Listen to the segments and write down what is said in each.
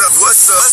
What's up?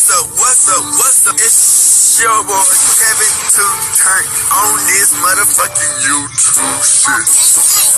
It's your boy Kevin to turn on this motherfucking YouTube shit.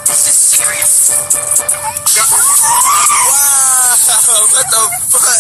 This is serious. Wow, what the fuck?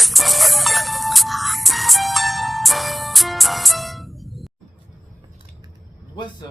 What's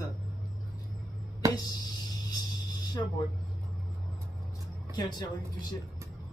up? It's your boy Kevin to turn on YouTube shit.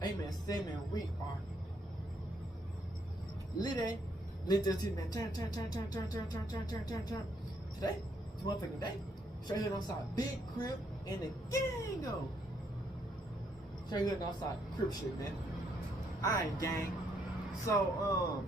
Hey man, say man, we are lit this shit, man. Turn. Today, it's motherfucking day. Straight hood outside, big crib, and the gang go. Straight hood outside, crib shit, man. Alright, gang. So,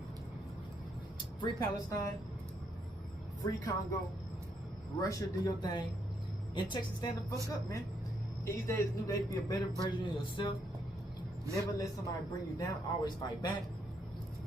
free Palestine, free Congo, Russia, do your thing, and Texas, stand the fuck up, man. These days, new day to be a better version of yourself. Never let somebody bring you down. Always fight back.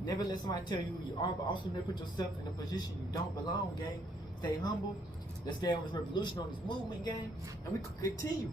Never let somebody tell you who you are, but also never put yourself in a position you don't belong, gang. Stay humble. Let's stay on this revolution, on this movement, gang. And we continue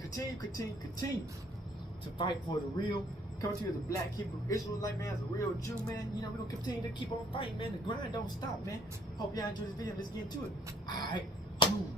to fight for the real. Come to you as a black Hebrew Israelite, man, as a real Jew, man. You know, we're going to continue to keep on fighting, man. The grind don't stop, man. Hope y'all enjoy this video. Let's get into it. Alright, boom.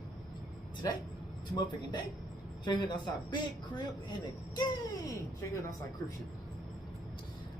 Today, it's motherfucking day. Straight hood outside, big crib, and the gang. Straight hood outside, crib shit.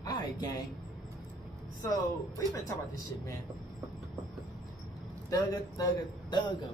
Alright, gang. So, we've been talking about this shit, man. Thugger,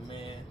man.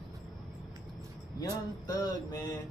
Young Thug, man.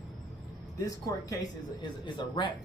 This court case is a rat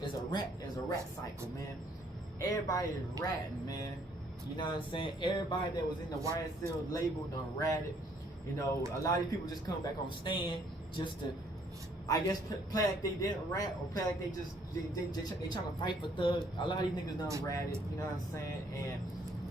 cycle, man. Everybody is ratting, man. You know what I'm saying? Everybody that was in the YSL label done ratted. You know, a lot of these people just come back on stand just to, I guess, play like they didn't rat, or play like they trying to fight for Thug. A lot of these niggas done ratted, you know what I'm saying? And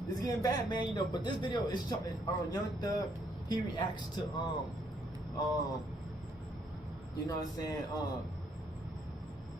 it's getting bad, man, you know, but this video is on Young Thug. He reacts to, you know what I'm saying,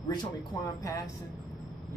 Rich Homie Quan passing,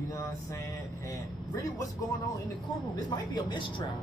you know what I'm saying? And really what's going on in the courtroom. This might be a mistrial.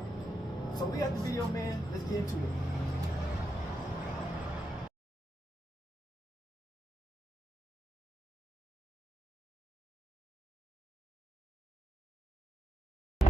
So we got the video, man. Let's get into it.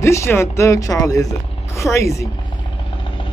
This Young Thug trial is crazy.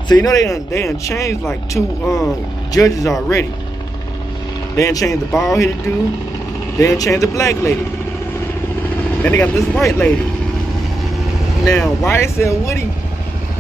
So you know they done changed like two judges already. They done changed the bald headed dude. They done changed the black lady. Then they got this white lady. Now YSL Woody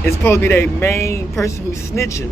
is supposed to be their main person who's snitching,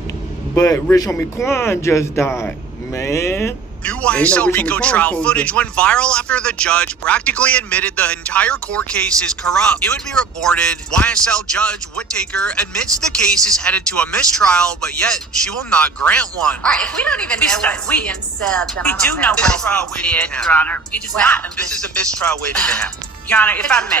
but Rich Homie Quan just died, man. New YSL RICO trial footage went viral after the judge practically admitted the entire court case is corrupt. It would be reported YSL Judge Whittaker admits the case is headed to a mistrial, but yet she will not grant one. All right, if we don't even know what's being said, then we do know what he did, Your Honor. It is not. This is a mistrial waiting to happen. Your Honor, if I may.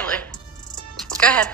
Go ahead.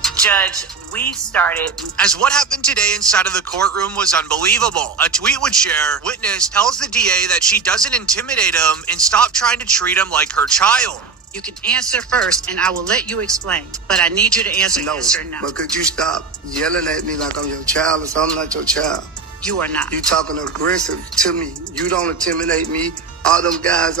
Judge, we started. As what happened today inside of the courtroom was unbelievable. A tweet would share, witness tells the DA that she doesn't intimidate him and stop trying to treat him like her child. You can answer first, and I will let you explain. But I need you to answer yes or no. But could you stop yelling at me like I'm your child or something? I'm not your child. You are not. You talking aggressive to me. You don't intimidate me. All them guys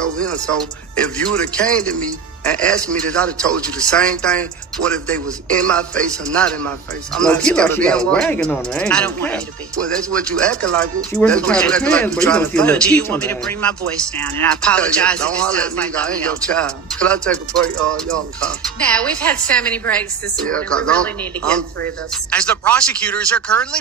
over here. So if you would have came to me and asked me that, I'd have told you the same thing. What if they was in my face or not in my face? I'm not scared of them. Wagging on her. I don't want you to be. Well, that's what you acting like. She that's what you acting like. But do you want me to bring my voice down? And I apologize don't if it holler sounds at me. like I ain't your child. Could I take a break? Y'all talk. No, we've had so many breaks this morning. We really need to get through this. As the prosecutors are currently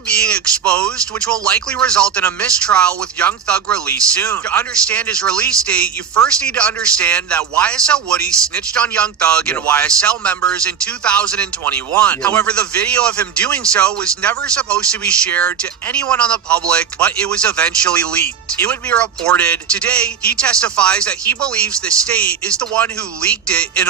being exposed, which will likely result in a mistrial with Young Thug released soon. To understand his release date, you first need to understand that YSL Woody snitched on Young Thug and YSL members in 2021. However, the video of him doing so was never supposed to be shared to anyone on the public, but it was eventually leaked. It would be reported today he testifies that he believes the state is the one who leaked it in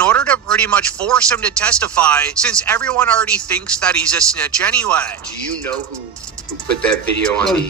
order to pretty much force him to testify, since everyone already thinks that he's a snitch anyway. Do you know who put that video on the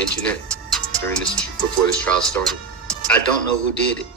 internet during this, before this trial started? I don't know who did it.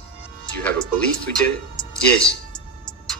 Do you have a belief who did it? Yes.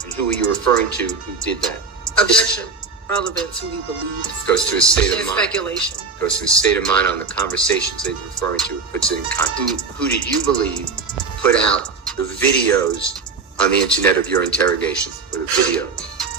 And who are you referring to who did that? Objection. Relevant to who he believes. Goes to his state of mind. Speculation. Goes to his state of mind on the conversations that he's referring to. Puts it in context. Who did you believe put out the videos on the internet of your interrogation with a video?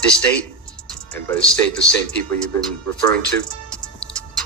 The state. And by the state, the same people you've been referring to?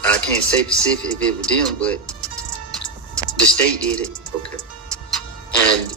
I can't say specific if it was them, but the state did it. Okay. And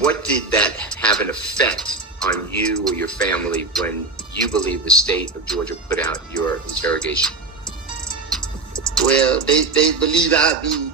what did that have an effect on you or your family when you believe the state of Georgia put out your interrogation? Well, they believe I'd be,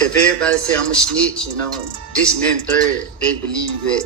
if everybody say I'm a snitch, you know, this and then third, they believe that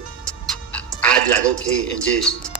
I'd be like, okay, and just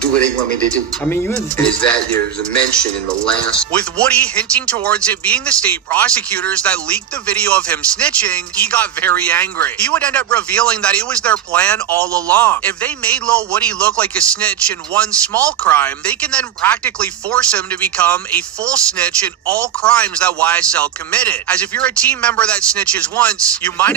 do what they want me to do. I mean, you is a snitch. Is that there's a mention in the last... With Woody hinting towards it being the state prosecutors that leaked the video of him snitching, he got very angry. He would end up revealing that it was their plan all along. If they made Lil Woody look like a snitch in one small crime, they can then practically force him to become a full snitch in all crimes that YSL committed. As if you're a team member that snitches once, you might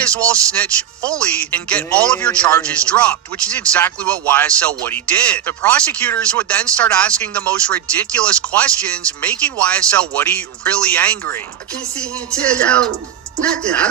as well snitch fully and get all of your charges dropped, which is exactly what YSL Woody did. The prosecutors would then start asking the most ridiculous questions, making YSL Woody really angry. I can't sit here and tell y'all nothing. I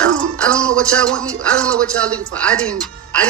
don't know what y'all want me. I don't know what y'all looking for. I didn't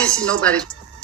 see nobody.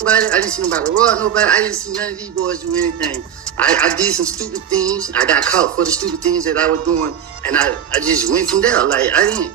I didn't see nobody rob nobody. I didn't see none of these boys do anything. I did some stupid things. I got caught for the stupid things that I was doing, and I just went from there. Like I didn't.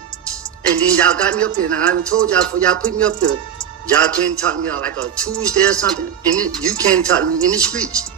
And then y'all got me up here, and I even told y'all before y'all put me up here. Y'all can't talk to me on like a Tuesday or something. And you can't talk to me in the streets.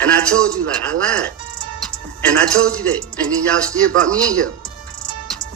And I told you, like, I lied. And I told you that. And then y'all still brought me in here.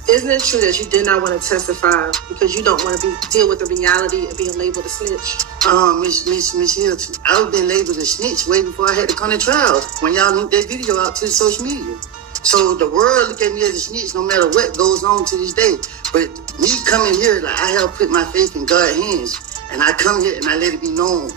Isn't it true that you did not want to testify because you don't want to deal with the reality of being labeled a snitch? Miss Hill, I've been labeled a snitch way before I had to come to trial. When y'all linked that video out to the social media. So the world look at me as a snitch no matter what goes on to this day. But me coming here, like I have put my faith in God's hands. And I come here and I let it be known.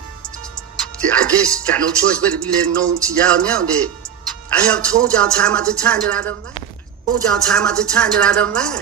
I guess got no choice but to be letting know to y'all now that I have told y'all time after time that I done lied.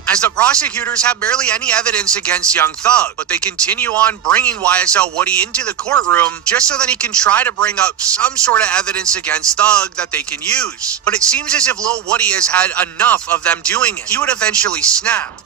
As the prosecutors have barely any evidence against Young Thug, but they continue on bringing YSL Woody into the courtroom just so that he can try to bring up some sort of evidence against Thug that they can use. But it seems as if Lil Woody has had enough of them doing it. He would eventually snap.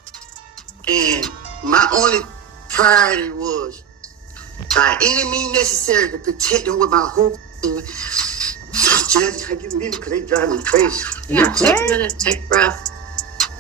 And my only priority was, by any means necessary, to protect them with my whole Judge, I give me because they drive me crazy. Yeah, take a minute, take a breath.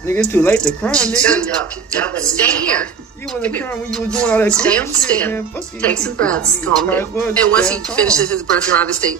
Nigga, it's too late to cry, nigga. Y'all Stay here. You wasn't crying when you was doing all that Stay on the shit, stand. man. Fuck Take some breaths. Calm down. And once he finishes his breath around the state,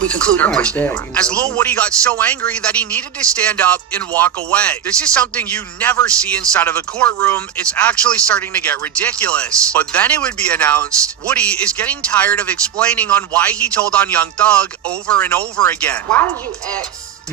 we conclude our question. As Lil Woody got so angry that he needed to stand up and walk away. This is something you never see inside of a courtroom. It's actually starting to get ridiculous. But then it would be announced, Woody is getting tired of explaining on why he told on Young Thug over and over again. Why did you ask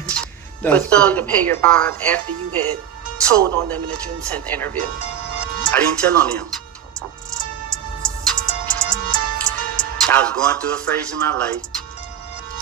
for Thug to pay your bond after you had told on them in the June 10th interview? I didn't tell on them. I was going through a phase in my life.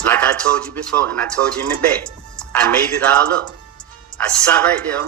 Like I told you before, and I told you in the back, I made it all up. I sat right there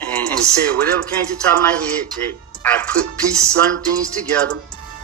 and said whatever came to the top of my head, that I pieced certain things together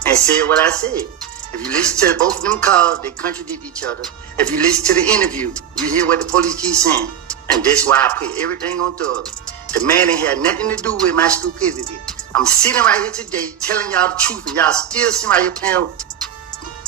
and said what I said. If you listen to both of them calls, they contradict each other. If you listen to the interview, you hear what the police keep saying. And that's why I put everything on Thugg. The man ain't had nothing to do with my stupidity. I'm sitting right here today telling y'all the truth, and y'all still sitting right here playing with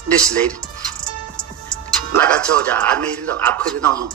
this lady. Like I told y'all, I made it up. I put it on him.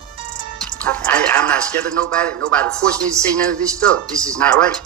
Okay. I'm not scared of nobody. Nobody forced me to say none of this stuff. This is not right.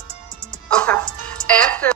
Okay.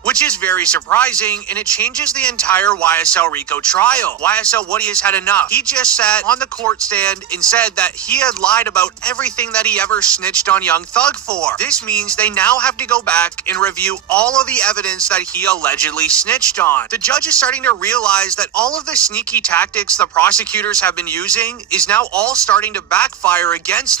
Which is very surprising, and it changes the entire YSL RICO trial. YSL Woody has had enough. He just sat on the court stand and said that he had lied about everything that he ever snitched on Young Thug for. This means they now have to go back and review all of the evidence that he allegedly snitched on. The judge is starting to realize that all of the sneaky tactics the prosecutors have been using is now all starting to backfire against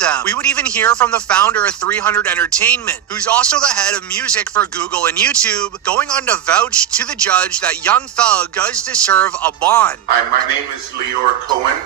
them. We would even hear from the founder of 300 Entertainment, who's also the head of music for Google and YouTube, going on to vouch to the judge that Young Thug does deserve a bond. Hi, my name is Lyor Cohen.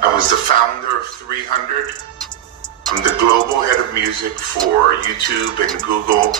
I was the founder of 300. I'm the global head of music for YouTube and Google,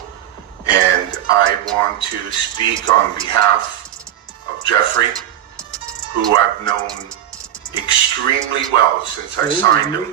and I want to speak on behalf of Jeffrey, who I've known extremely well since I signed him.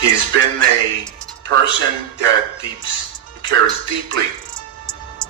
He's been a person that keeps cares deeply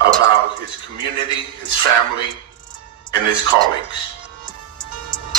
about his community, his family, and his colleagues.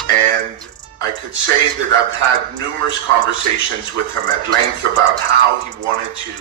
And I could say that I've had numerous conversations with him at length about how he wanted to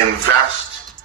invest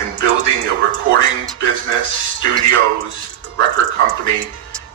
in building a recording business, studios, a record company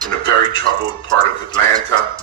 in a very troubled part of Atlanta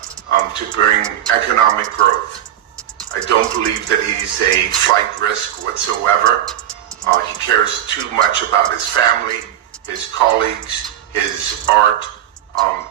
to bring economic growth. I don't believe that he's a flight risk whatsoever. He cares too much about his family, his colleagues, his art,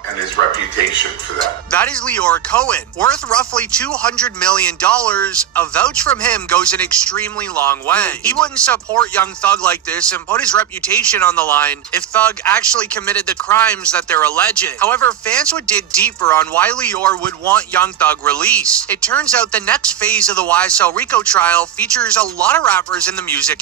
and his reputation for that. That is Lyor Cohen, worth roughly $200 million. A vouch from him goes an extremely long way. He wouldn't support Young Thugg like this and put his reputation on the line if Thugg actually committed the crimes that they're alleging. However, fans would dig deeper on why Lyor would want Young Thugg released. It turns out the next phase of the YSL RICO trial features a lot of rappers in the music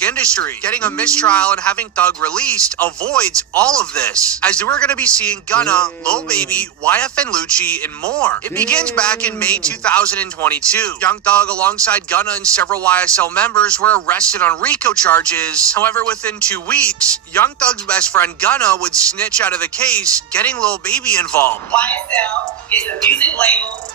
industry. Getting a mistrial and having Thugg released avoids all of this, as we're going to be seeing Gunna, Lil Baby, YF and Lucci, and more. It begins back in May 2022. Young Thugg, alongside Gunna and several YSL members, were arrested on RICO charges. However, within 2 weeks, Young Thugg's best friend Gunna would snitch out of the case, getting Lil Baby involved. YSL is a music label,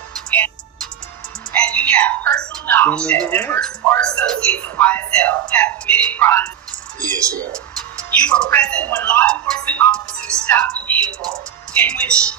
and you have personal knowledge that members or associates of YSL have committed crimes. Yes, ma'am. You were present when law enforcement officers stopped the vehicle in which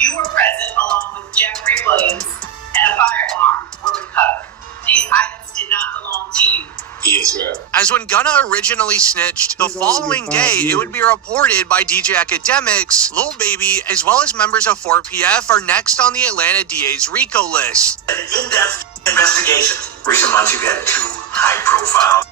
you were present along with Jeffrey Williams, and a firearm were recovered. These items did not belong to you. Yes, ma'am. As when Gunna originally snitched, the following day it would be reported by DJ Academics, Lil Baby, as well as members of 4PF are next on the Atlanta DA's RICO list. An in-depth investigation. Recent months you've had 2 high-profile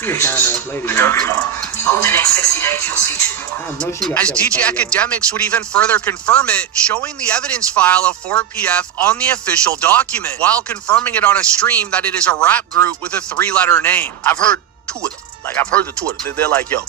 cases. There will be more. Over the next 60 days, you'll see 2 more. As DJ Academics would even further confirm it, showing the evidence file of 4PF on the official document, while confirming it on a stream that it is a rap group with a 3-letter name. I've heard 2 of them. Like, I've heard the 2 of them. They're like, yo,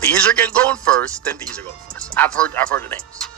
these are going first, then these are going first. I've heard the names.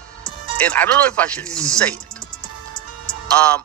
And I don't know if I should say it.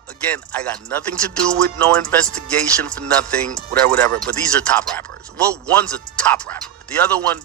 Again, I got nothing to do with no investigation for nothing, whatever, but these are top rappers. Well, one's a top rapper. The other one,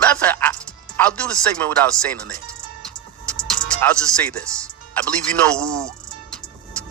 matter of fact, I'll do the segment without saying the name. I'll just say this. I believe you know who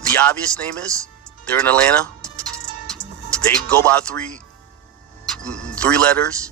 the obvious name is. They're in Atlanta. They go by 3 letters.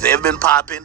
They've been popping.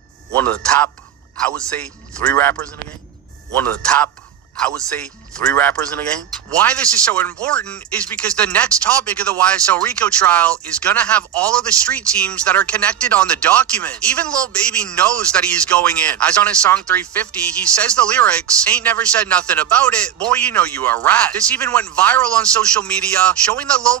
One of the top, I would say, 3 rappers in the game. One of the top, I would say, 3 rappers in the game. Why this is so important is because the next topic of the YSL RICO trial is gonna have all of the street teams that are connected on the document. Even Lil Baby knows that he's going in. As on his song 350, he says the lyrics, "Ain't never said nothing about it, boy you know you a rat." This even went viral on social media, showing that Lil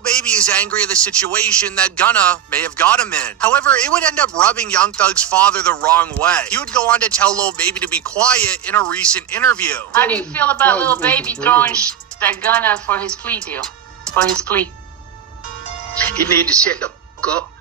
Baby is angry at the situation that Gunna may have got him in. However, it would end up rubbing Young Thugg's father the wrong way. He would go on to tell Lil Baby to be quiet in a recent interview. How do you feel about Lil Baby throwing that Gunna for his plea deal? For his plea. He need to shut the fuck up.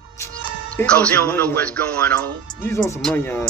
Because he don't know what's going on. He's on some money on.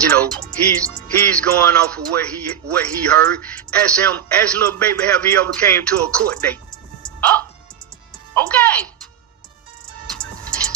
You know, he's going off of what he heard. Ask Lil Baby, have he ever came to a court date? Oh, okay.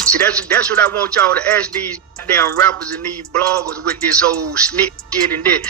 See, that's what I want y'all to ask these damn rappers and these bloggers with this whole snitch shit and this.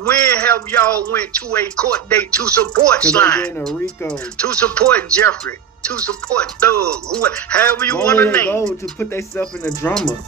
When have y'all went to a court date to support Slime? To support Jeffrey? To support Thugg? However you want to name. To put themselves in the drama.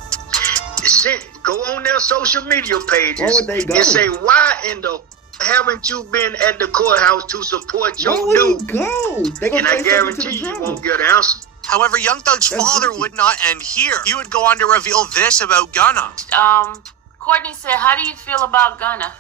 Go on their social media pages and say, why in the haven't you been at the courthouse to support your dude? And I guarantee you won't get an answer. However, Young Thugg's father would not end here. He would go on to reveal this about Gunna. Courtney said, how do you feel about Gunna?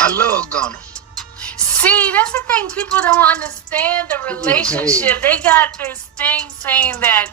I love Gunna. See, that's the thing. People don't understand the relationship. They got this thing saying that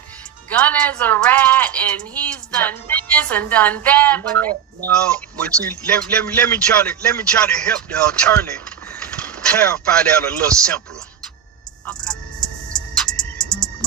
Gunna's a rat and he's done this and done that. No, but see, let me try to help the attorney clarify that a little simpler. Okay.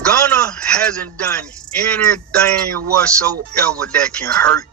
Gunna hasn't done anything whatsoever that can hurt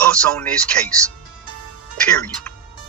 us on this case. Period.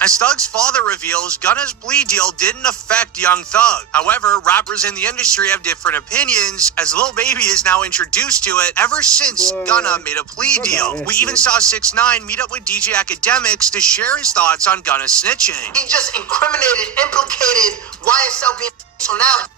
As Thugg's father reveals, Gunna's plea deal didn't affect Young Thug. However, rappers in the industry have different opinions, as Lil Baby is now introduced to it ever since Gunna made a plea deal. We even saw 6ix9ine meet up with DJ Academics to share his thoughts on Gunna's snitching. He just implicated YSL being so now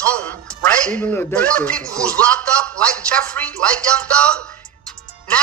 home, right? All the people who's locked up, like Jeffrey, like Young Thug, now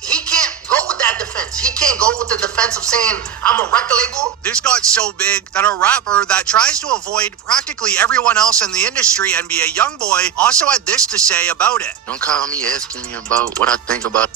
he can't go with that defense. He can't go with the defense of saying, I'm a record label. This got so big that a rapper that tries to avoid practically everyone else in the industry, NBA Youngboy, also had this to say about it. Don't call me asking me about what I think about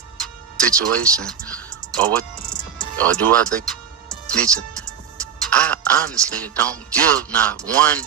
the situation or do I think Snitchin. I honestly don't give not one.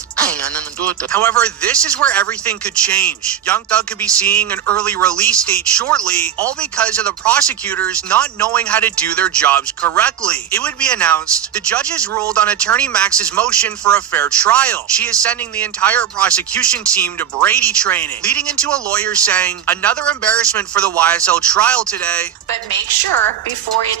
I ain't got nothing to do with that. However, this is where everything could change. Young Thug could be seeing an early release date shortly, all because of the prosecutors not knowing how to do their jobs correctly. It would be announced the judges ruled on Attorney Max's motion for a fair trial. She is sending the entire prosecution team to Brady training, leading into a lawyer saying, another embarrassment for the YSL trial today. But make sure before it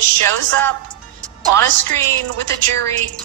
shows up on a screen with a jury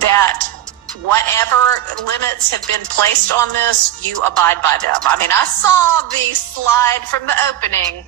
that whatever limits have been placed on this, you abide by them. I mean, I saw the slide from the opening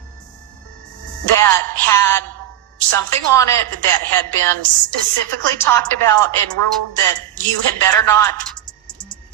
that had something on it that had been specifically talked about and ruled that you had better not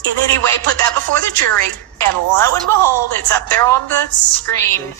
in any way put that before the jury. And lo and behold, it's up there on the screen.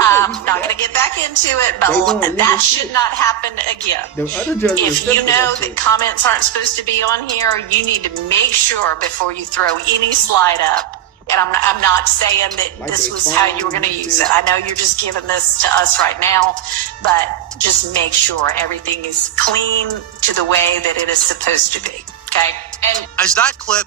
I'm not going to get back into it, but that should not happen again. If you know that comments aren't supposed to be on here, you need to make sure before you throw any slide up. And I'm not saying that this was how you were going to use it. I know you're just giving this to us right now, but just make sure everything is clean to the way that it is supposed to be. Okay? And as that clip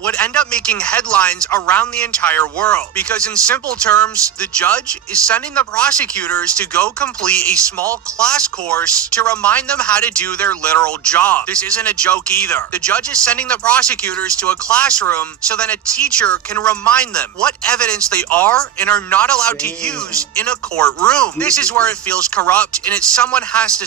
would end up making headlines around the entire world, because in simple terms, the judge is sending the prosecutors to go complete a small class course to remind them how to do their literal job. This isn't a joke either. The judge is sending the prosecutors to a classroom so then a teacher can remind them what evidence they are and are not allowed to use in a courtroom. This is where it feels corrupt and someone has to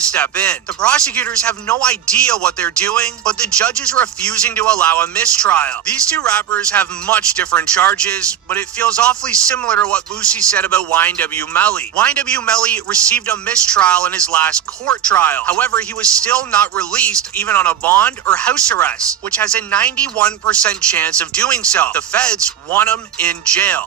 step in. The prosecutors have no idea what they're doing, but the judge is refusing to allow a mistrial. These two rappers have much different charges, but it feels awfully similar to what Boosie said about YNW Melly. YNW Melly received a mistrial in his last court trial. However, he was still not released even on a bond or house arrest, which has a 91% chance of doing so. The feds want him in jail,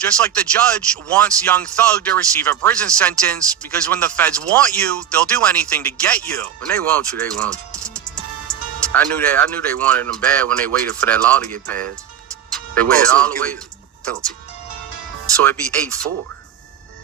just like the judge wants Young Thug to receive a prison sentence, because when the feds want you, they'll do anything to get you. When they want you, they want you. I knew they wanted them bad when they waited for that law to get passed. They waited all the way penalty. So it'd be 8-4.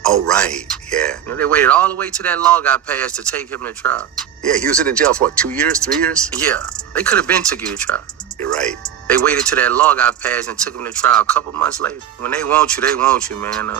Oh right, yeah. You know, they waited all the way till that law got passed to take him to trial. Yeah, he was in jail for what, 2 years, 3 years? Yeah, they could have been took you to trial. You're right. They waited till that law got passed and took him to trial a couple months later. When they want you, man.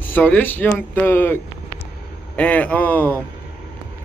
So this Young Thug and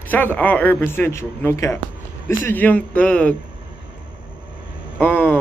shout out to all Urban Central, no cap. This is Young Thug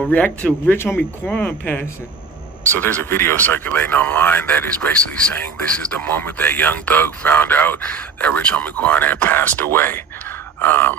react to Rich Homie Quan passing. So there's a video circulating online that is basically saying this is the moment that Young Thug found out that Rich Homie Quan had passed away.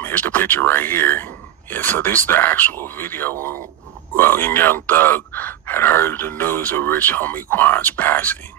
Here's the picture right here. Yeah, so this is the actual video when Young Thug had heard the news of Rich Homie Quan's passing.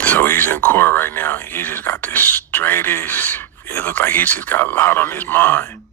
So he's in court right now. He just got the straightest. It looked like he just got a lot on his mind.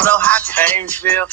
So how things feel?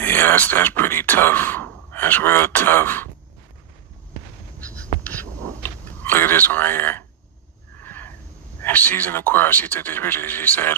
Yeah, that's pretty tough. That's real tough. Look at this one right here. And she's in the court. She took this picture. She said,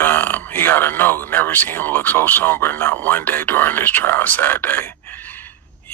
he got a note. Never seen him look so somber, not one day during this trial. Sad day.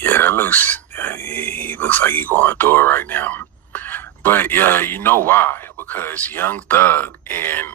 Yeah, that looks. He looks like he's going through it right now. But yeah, you know why? Because Young Thug and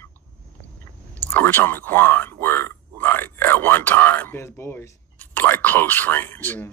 Rich Homie Quan were like at one time best boys, like close friends. Yeah.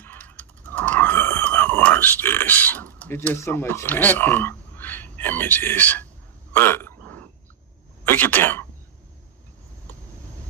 Watch this. It's just so much happening. Images. Look at them.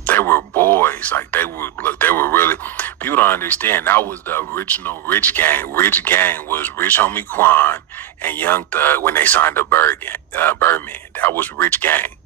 They were boys. Like they were really. people don't understand. That was the original Rich Gang. Rich Gang was Rich Homie Quan and Young Thug when they signed to Birdman. That was Rich Gang.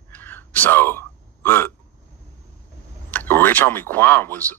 So, look, Rich Homie Quan was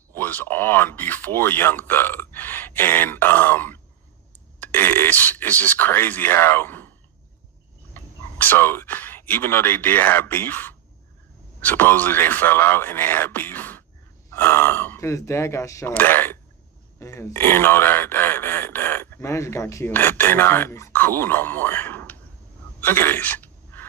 on before Young Thug. And it's just crazy how... So, even though they did have beef, supposedly they fell out and they had beef. Because his dad got shot. That manager got killed. That they're not cool no more. Look at this.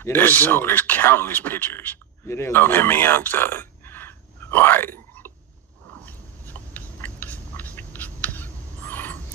Yeah, there's countless pictures of him and Young Thug. Like,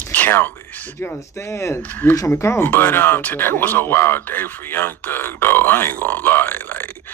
countless. But you understand, Rich Homie Quan. But today was a wild day for Young Thug, though. I ain't gonna lie. Like,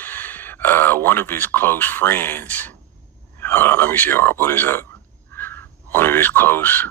one of his close friends. Hold on, let me see how I put this up. One of his close,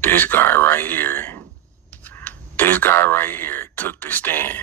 this guy right here took the stand.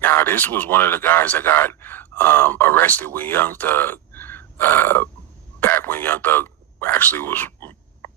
Now, this was one of the guys that got arrested when Young Thug, back when Young Thug actually was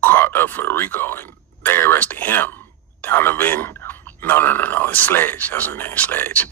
caught up for the RICO, and they arrested him. Donovan, no, it's Sledge. That's his name, Sledge.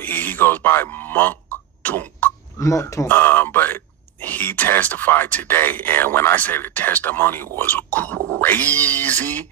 He goes by Monk Tunk. But he testified today, and when I say the testimony was crazy,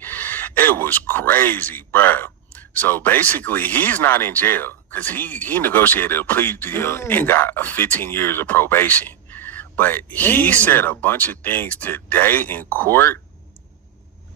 it was crazy, bruh. So basically, he's not in jail because he negotiated a plea deal and got a 15 years of probation. But he said a bunch of things today in court.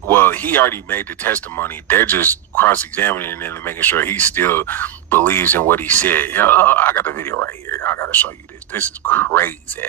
Well, he already made the testimony. They're just cross-examining him and making sure he still believes in what he said. I got the video right here. I got to show you this. This is crazy.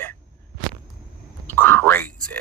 Crazy.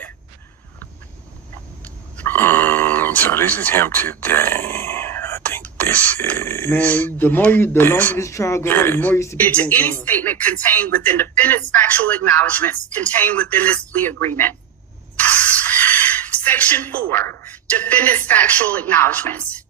So this is him today. I think this is... Man, the longer this trial goes, the more you see people... Into any statement contained within defendant's factual acknowledgments contained within this plea agreement. Section 4, defendant's factual acknowledgments.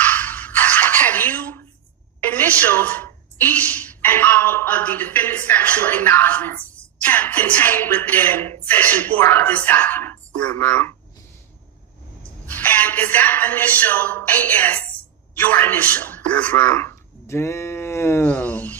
Have you initialed each and all of the defendant's factual acknowledgments contained within Section 4 of this document? Yeah, ma'am. And is that initial AS your initial? Yes, ma'am. Damn.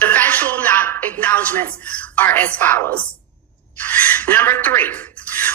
The factual acknowledgments are as follows. Number 3,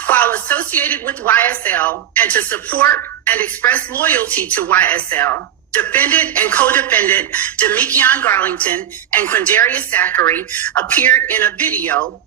while associated with YSL and to support and express loyalty to YSL, defendant and co-defendant Demikion Garlington and Quindarius Zachary appeared in a video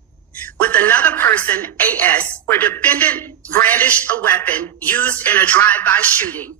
with another person, AS, where defendant brandished a weapon used in a drive-by shooting,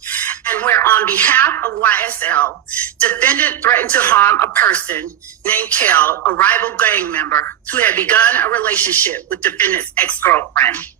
and where on behalf of YSL, defendant threatened to harm a person named Kel, a rival gang member who had begun a relationship with defendant's ex-girlfriend.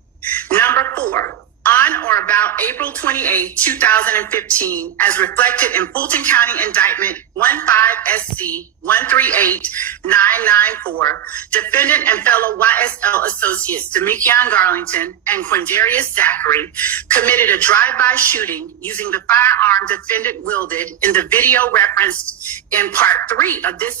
Number 4, on or about April 28, 2015, as reflected in Fulton County Indictment 15SC 138994, defendant and fellow YSL associates Demikion Garlington and Quindarius Zachary committed a drive-by shooting using the firearm defendant wielded in the video referenced in Part 3 of this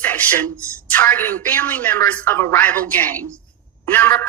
section, targeting family members of a rival gang. Number 5,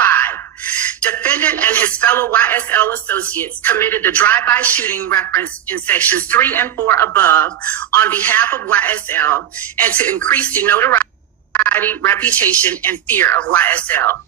defendant and his fellow YSL associates committed the drive-by shooting referenced in sections 3 and 4 above on behalf of YSL and to increase the notoriety, reputation, and fear of YSL.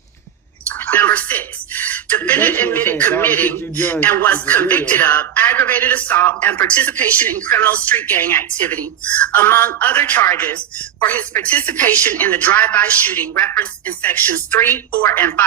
Number 6, defendant admitted committing and was convicted of aggravated assault and participation in criminal street gang activity, among other charges, for his participation in the drive-by shooting referenced in sections 3, 4, and 5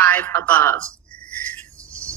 above.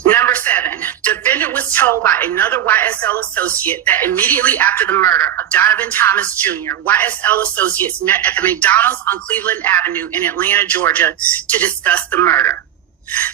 Number 7, defendant was told by another YSL associate that immediately after the murder of Donovan Thomas Jr., YSL associates met at the McDonald's on Cleveland Avenue in Atlanta, Georgia, to discuss the murder.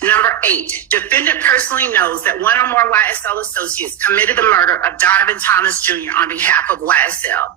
Number 8, defendant personally knows that one or more YSL associates committed the murder of Donovan Thomas Jr. on behalf of YSL.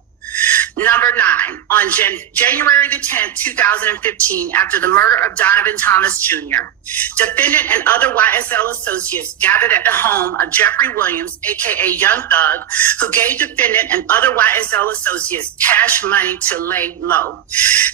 Number 9, on January the 10th, 2015, after the murder of Donovan Thomas Jr., defendant and other YSL associates gathered at the home of Jeffrey Williams, aka Young Thug, who gave defendant and other YSL associates cash money to lay low.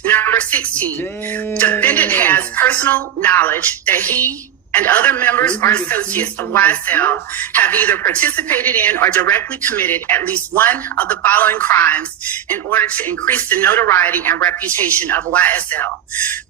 Number 16, defendant has personal knowledge that he and other members or associates of YSL have either participated in or directly committed at least one of the following crimes in order to increase the notoriety and reputation of YSL: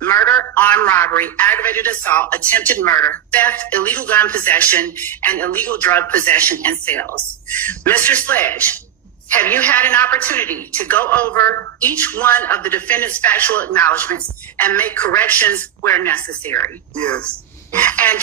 murder, armed robbery, aggravated assault, attempted murder, theft, illegal gun possession, and illegal drug possession and sales. Mr. Sledge, have you had an opportunity to go over each one of the defendant's factual acknowledgments and make corrections where necessary? Yes. And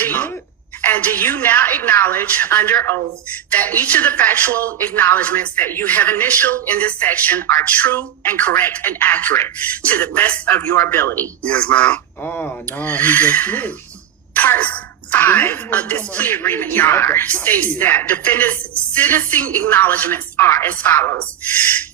do you now acknowledge under oath that each of the factual acknowledgments that you have initialed in this section are true and correct and accurate to the best of your ability? Yes, ma'am. Oh, no, he just snitched. Part 5 of this plea agreement, Your Honor, states that defendant's sentencing acknowledgments are as follows.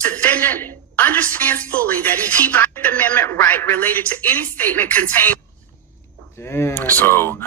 Defendant understands fully that he keeps the amendment right related to any statement contained. Damn. So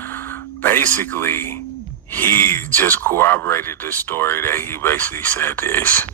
basically, he just corroborated the story that he basically said this.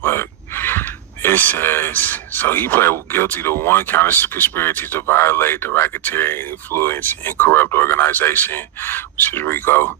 But it says, so he pled guilty to 1 count of conspiracy to violate the racketeering influence and corrupt organization, which is RICO,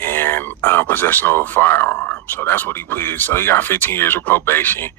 and possession of a firearm. So that's what he pleaded. So he got 15 years of probation.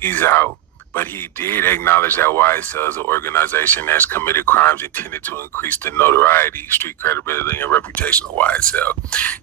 He's out. But he did acknowledge that YSL is an organization that's committed crimes intended to increase the notoriety, street credibility, and reputation of YSL.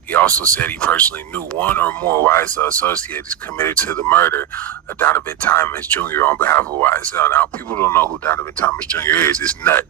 He also said he personally knew 1 or more YSL associates committed to the murder of Donovan Thomas Jr. on behalf of YSL. Now, people don't know who Donovan Thomas Jr. is. It's Nut.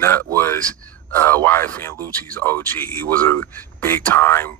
Nut was YFN Lucci's OG. He was a big-time,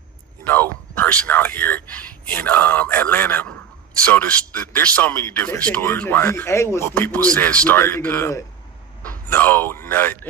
person out here in Atlanta. So there's so many different stories why what people said started the whole Nut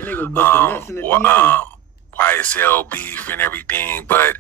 YSL beef and everything, but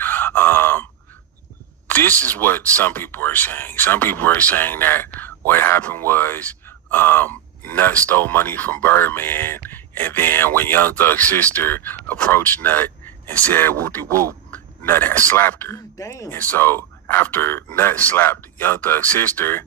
this is what some people are saying. Some people are saying that what happened was Nut stole money from Birdman, and then when Young Thug's sister approached Nut and said whoop-de-whoop, Nut had slapped her. Damn. And so after Nut slapped Young Thug's sister,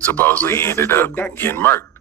supposedly he ended up getting murked.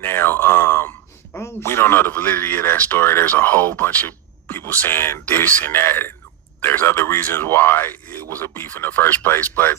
Now, we don't know the validity of that story. There's a whole bunch of people saying this and that. And there's other reasons why it was a beef in the first place. But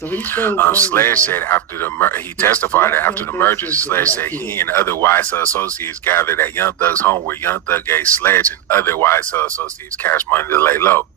Sledge said after he testified that after the merger, Sledge said he and other YSL associates gathered at Young Thug's home where Young Thug gave Sledge and other YSL associates cash money to lay low.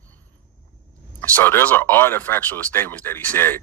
So those are all the factual statements that he said.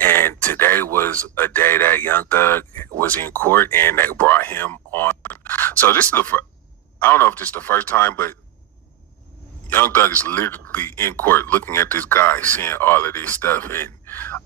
And today was a day that Young Thug was in court and they brought him on. So this is I don't know if this is the first time, but Young Thug is literally in court looking at this guy saying all of this stuff. And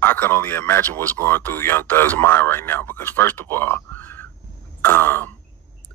I can only imagine what's going through Young Thug's mind right now. Because first of all,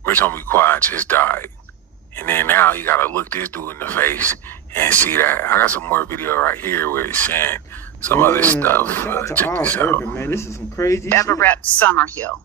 Rich Homie Quan just died. And then now you got to look this dude in the face and see that. I got some more video right here where it's saying some other stuff. Check this out. Man, this is some crazy Ever rep Summerhill?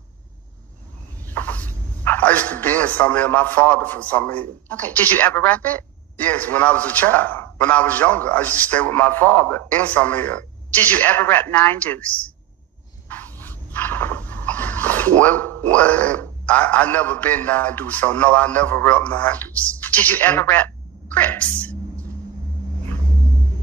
I used to be in Summerhill. My father from Summerhill. Okay. Did you ever rep it? Yes, when I was a child. When I was younger, I used to stay with my father in Summerhill. Did you ever rep 9 Deuce? Well, I never been 9 Deuce, so no, I never rep 9 Deuce. Did you ever rep Crips?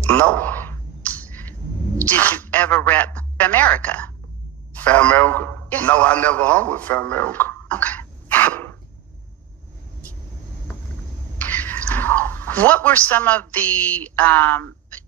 No. Did you ever rep Famerica? Famerica? Yes. No, I never hung with Famerica. Okay. What were some of the,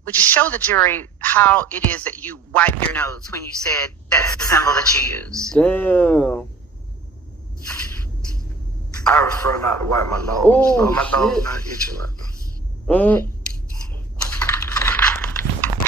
would you show the jury how it is that you wipe your nose when you said that's the symbol that you use? Damn. I prefer not to wipe my nose. Oh, no, my nose shit. not itching right now.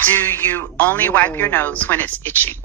Do you only wipe your nose when it's itching?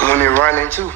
When it running too.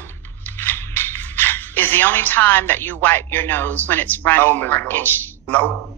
Is the only time that you wipe your nose when it's running or itching? No.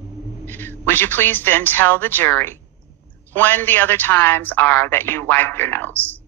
Would you please then tell the jury when the other times are that you wipe your nose?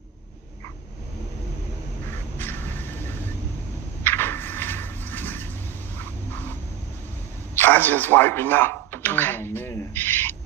I just wipe it now. Okay. Oh, man.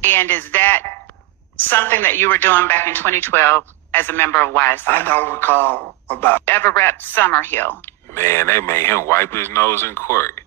And is that something that you were doing back in 2012 as a member of YSL? I don't recall about. Ever rep Summerhill? Man, they made him wipe his nose in court.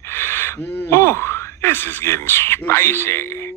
Ooh, this is getting spicy.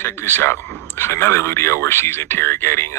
Check this out. It's another video where she's interrogating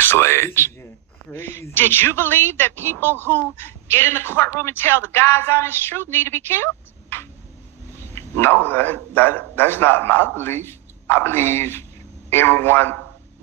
Sledge. Did you believe that people who get in the courtroom and tell the God's honest truth need to be killed? No, that's not my belief. I believe everyone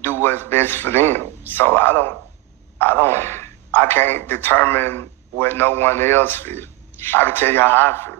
do what's best for them. So I can't determine what no one else feels. I can tell you how I feel.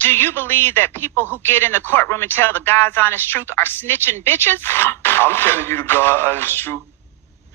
Do you believe that people who get in the courtroom and tell the God's honest truth are snitching bitches? I'm telling you the God's honest truth.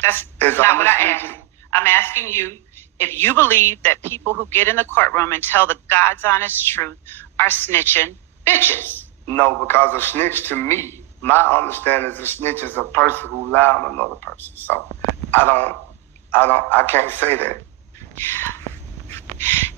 That's not what I asked. I'm asking you if you believe that people who get in the courtroom and tell the God's honest truth are snitching bitches. No, because a snitch to me, my understanding is a snitch is a person who lied on another person. So I can't say that.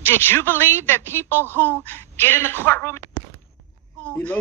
Did you believe that people who get in the courtroom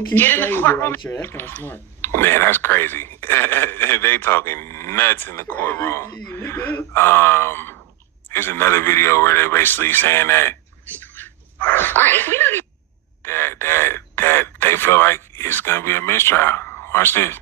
get in the courtroom? Right, that's kind of smart. Man, that's crazy. They talking nuts in the courtroom. Here's another video where they're basically saying that Alright, if we don't even that they feel like it's gonna be a mistrial. Watch this.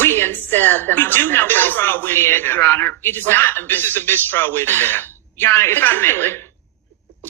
we said that we do know what we did, Your Honor. It is not. This is a mistrial waiting to happen. Your Honor, if I may.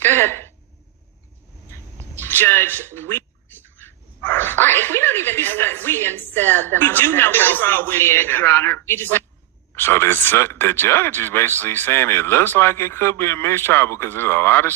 Go ahead. Judge, we. Alright, if we don't even know what's being said, then we do know what we did, Your Honor. It is. So the judge is basically saying it looks like it could be a mistrial because there's a lot of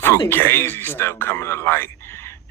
fugazi stuff coming to light.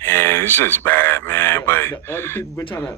And it's just bad, man. But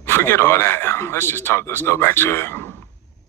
forget all that. Let's just talk. Let's go back to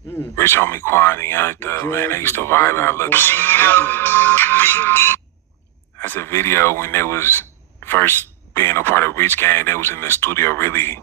Rich Homie Quan and Young Thug, man. They used to vibe out. Look. That's a video when they was first being a part of Rich Gang. They was in the studio really.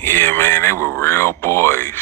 Yeah, man, they were real boys.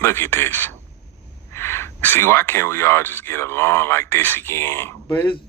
Look at this. See, why can't we all just get along like this again? But it's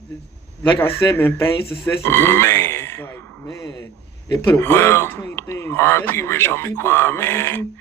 like I said, man, fame, success, man. It's like, man, it put a wall between things. R.I.P. Rich Homie Quan, man.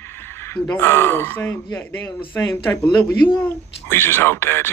Who don't know the same? Yeah, they on the same type of level you on. We just hope that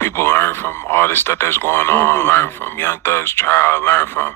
people learn from all this stuff that's going on. Learn from Young Thug's trial. Learn from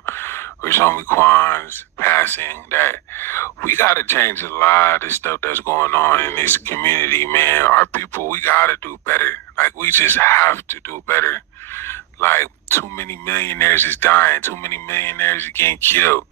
Rich Homie Quan's passing. That we gotta change a lot of the stuff that's going on in this community, man. Our people, we gotta do better. Like, we just have to do better. Like, too many millionaires is dying. Too many millionaires are getting killed.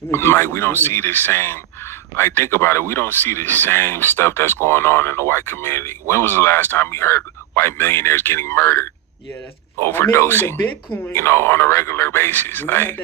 Like, we don't see the same. Like, think about it. We don't see the same stuff that's going on in the white community. When was the last time you heard white millionaires getting murdered? Yeah, that's overdosing, Bitcoin, on a regular basis. Like,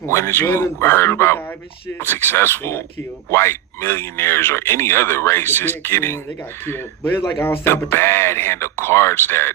when did you heard about successful white millionaires or any other race just getting they got killed? But it's like the bad hand of cards that,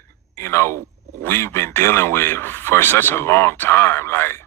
we've been dealing with for such a long time. Like,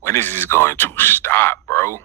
when is this going to stop, bro?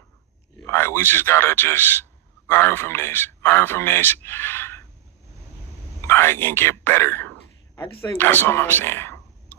Like, we just gotta just learn from this, like, and get better. I can say that's all I'm saying.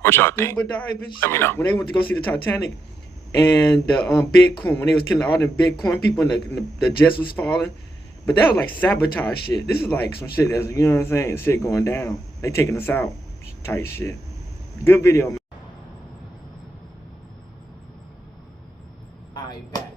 What y'all think? Let me know. When they went to go see the Titanic and Bitcoin, when they was killing all the Bitcoin people and the jets was falling, but that was like sabotage shit. This is like some shit that's, you know what I'm saying, shit going down. They taking us out, tight shit. Good video, man. Alright, back.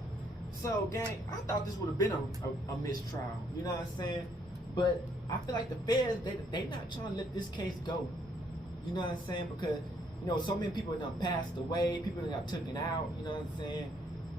So, gang, I thought this would have been a mistrial. You know what I'm saying? But I feel like the feds, they not trying to let this case go. You know what I'm saying? Because, so many people done passed away. People done got taken out. You know what I'm saying?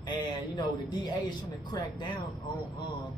And, the DA is trying to crack down on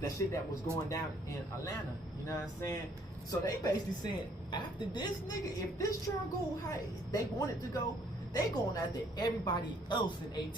the shit that was going down in Atlanta. You know what I'm saying? So they basically saying, after this, nigga, if this trial go how they want it to go, they going after everybody else in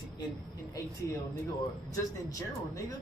ATL, nigga, or just in general, nigga.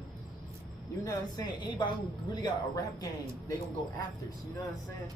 You know what I'm saying? Anybody who really got a rap game, they gonna go after us. You know what I'm saying?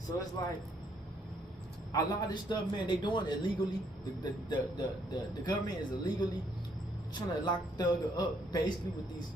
So it's like a lot of this stuff, man. They doing it illegally. The government is illegally trying to lock Thugg up, basically with these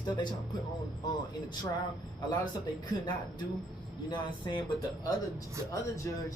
stuff they trying to put on in the trial. A lot of stuff they could not do. You know what I'm saying? But the other judge,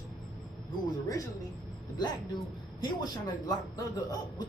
who was originally the black dude, he was trying to lock Thugg up with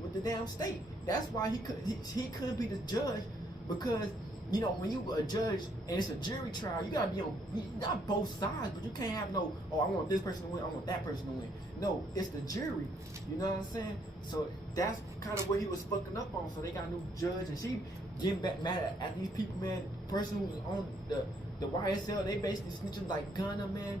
the damn state. That's why he couldn't be the judge, because you know, when you a judge and it's a jury trial, you gotta be on not both sides, but you can't have no, oh, I want this person to win, I want that person to win. No, it's the jury. You know what I'm saying? So that's kind of what he was fucking up on. So they got a new judge, and she getting back mad at these people, man. Person who's on the YSL, they basically snitching like Gunna, man.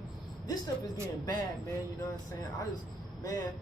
This stuff is getting bad, man. You know what I'm saying? Man,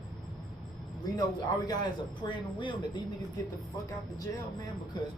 we know all we got is a prayer and a will that these niggas get the fuck out the jail, man, because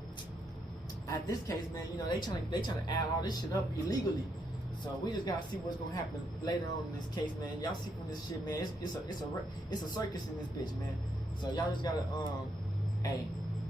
at this case, man, you know, they trying to add all this shit up illegally. So we just gotta see what's gonna happen later on in this case, man. Y'all see from this shit, man. It's a circus in this bitch, man. So y'all just gotta hey,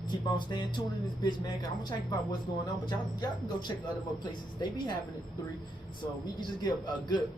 keep on staying tuned in this bitch, man. Cause I'm gonna talk about what's going on, but y'all can go check other places. They be having it 3, so we can just get a good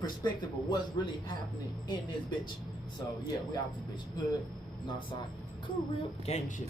perspective of what's really happening in this bitch. So yeah, we out this bitch. Hood, Northside, career, gang shit.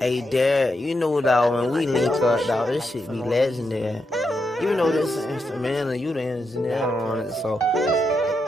Hey, Dad, you know that when we link up, dog, this shit be legendary. Even though this is instrumental, you the engineer on it, so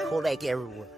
Kodak everywhere.